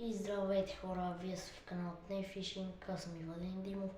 И здравейте хора, вие сте в канал Fishing, аз съм Ивелин Димов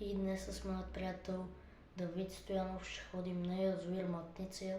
и днес с моят приятел Давид Стоянов ще ходим на язовир Матница.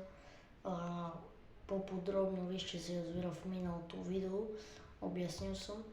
По-подробно вижте за язовира в миналото видео, обяснил съм.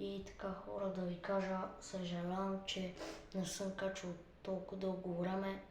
И така хора, да ви кажа, съжалявам, че не съм качвал толкова дълго време,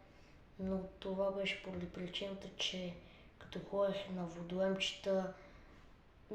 но това беше поради причината, че като ходех на водоемчета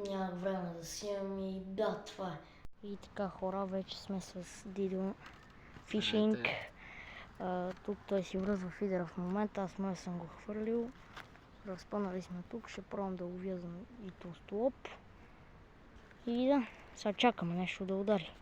нямах време да снимам и да, това е. И така хора, вече сме с Дидо Fishing. Тук той си връзва фидера в момента, аз май съм го хвърлил. Разпънали сме тук, ще пробвам да го вязам и толстолоб. И да, сега чакаме нещо да удари.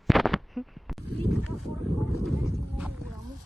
И така хора, много голямо.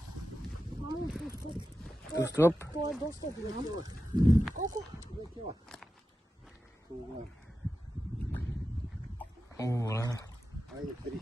Мамо, толстолоб? Това е доста голям. Колко? Да. Айде, 3.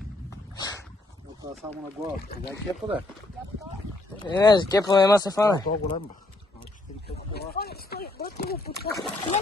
Но това само на глава. Сега е кепа, да? Не, за кепа няма се фане. Това е голям. Стой, брат го подхваща. Не,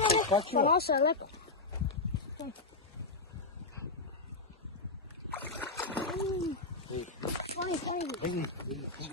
това се е леко.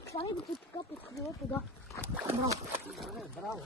Хвани го така под крилото, да. Браво.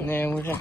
Не, може.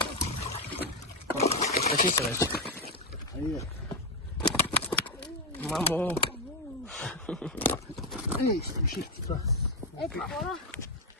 Спаси се вече. Айде. Мамо. Ей, слушай това. Ето хора,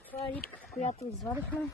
това е рибка, която извадихме.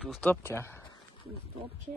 Толстоп тя. Толстопче.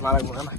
Мале го време.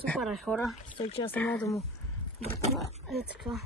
Супер е хора, тъй че аз не мога да му бръкна. Е така.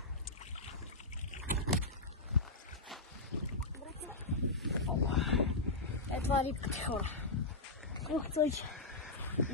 Е това е рибката хора. Ух, тъй че.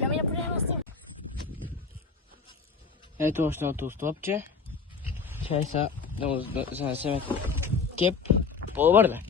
Я ми я приема с това. Ето още едно толстопче. Чай са да занесем кеп. По-добър да.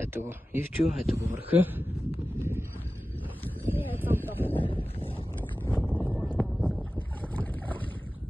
Ето го Ивчо, ето го върха.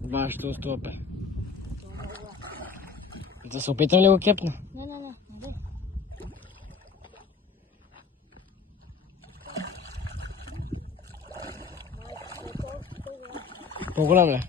Ваш толстоп е. Да се опитам ли го кепна? Не. По-голям ли?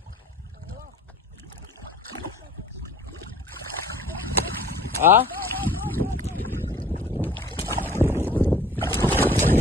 А?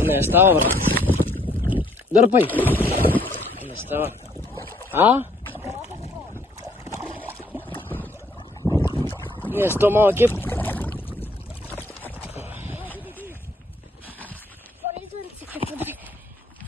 Не става, брат. Дърпай. Не става. А? Не, с то малък кеп.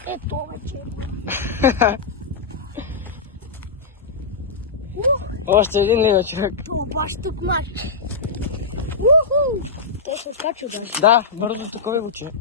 Ето вече. Още един ли бе, човек? Баш тук мач. Той се откачва даже. Да, бързо такова вуче.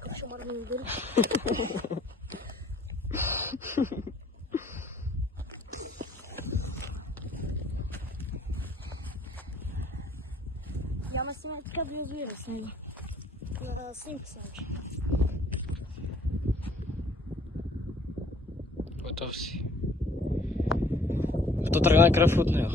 Как ще мърне на дъри. Я на снимам така да язовира с него. На снимка съм вече. Готов си. То тръгна кръв от него.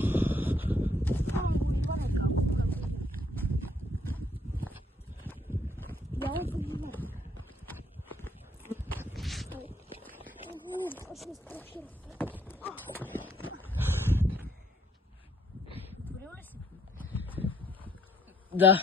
Да.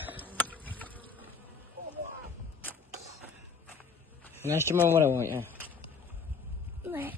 Знаеш, че ме умрело, не? Не.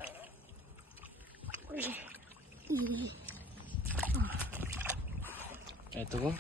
Ето го.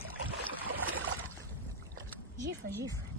Жив е.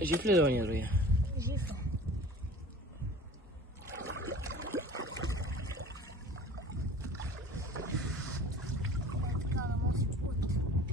Жив ли е ония другия? Жив е.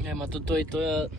Не, ма той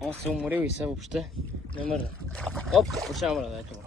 он се уморил и се въобще не мърда. Оп, почва мърда, ето го.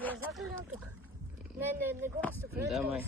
Вязата ли тук? Не го настъпва. Да, май.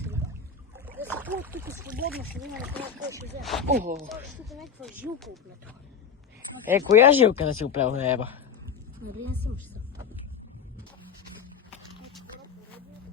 Да се плува тук свободно, ще видим на това кой ще вземе. Ого! Тук е някаква жилка оплето. Коя жилка да си оплел хлеба? Нали не съм часа?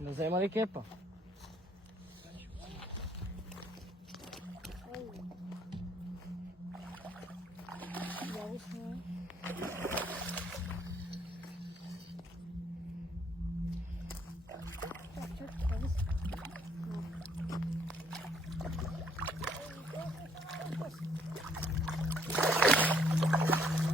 Да взема ли кепа?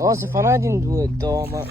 Он се фана един дуето, ама...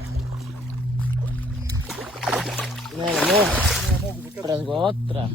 Не мога. През главата трябва.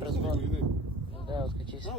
През главата. Да, откачи се.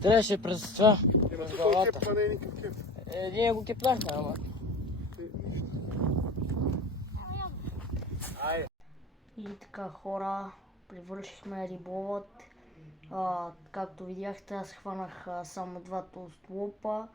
Трябваше през това. През главата. Ние го кепнахме, ама. И така хора, привършихме риболовът. Както видяхте, аз хванах само 2 толстолопа.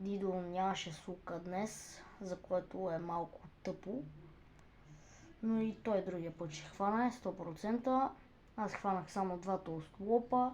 Дидо нямаше сука днес, за което е малко тъпо. Но и той другия път ще хване, 100%. Аз хванах само 2 толстолопа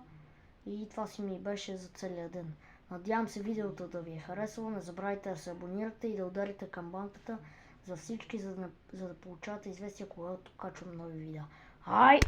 и това си ми беше за целия ден. Надявам се видеото да ви е харесало. Не забравяйте да се абонирате и да ударите камбанката за всички, за да получавате известия, когато качвам нови видеа. Ай!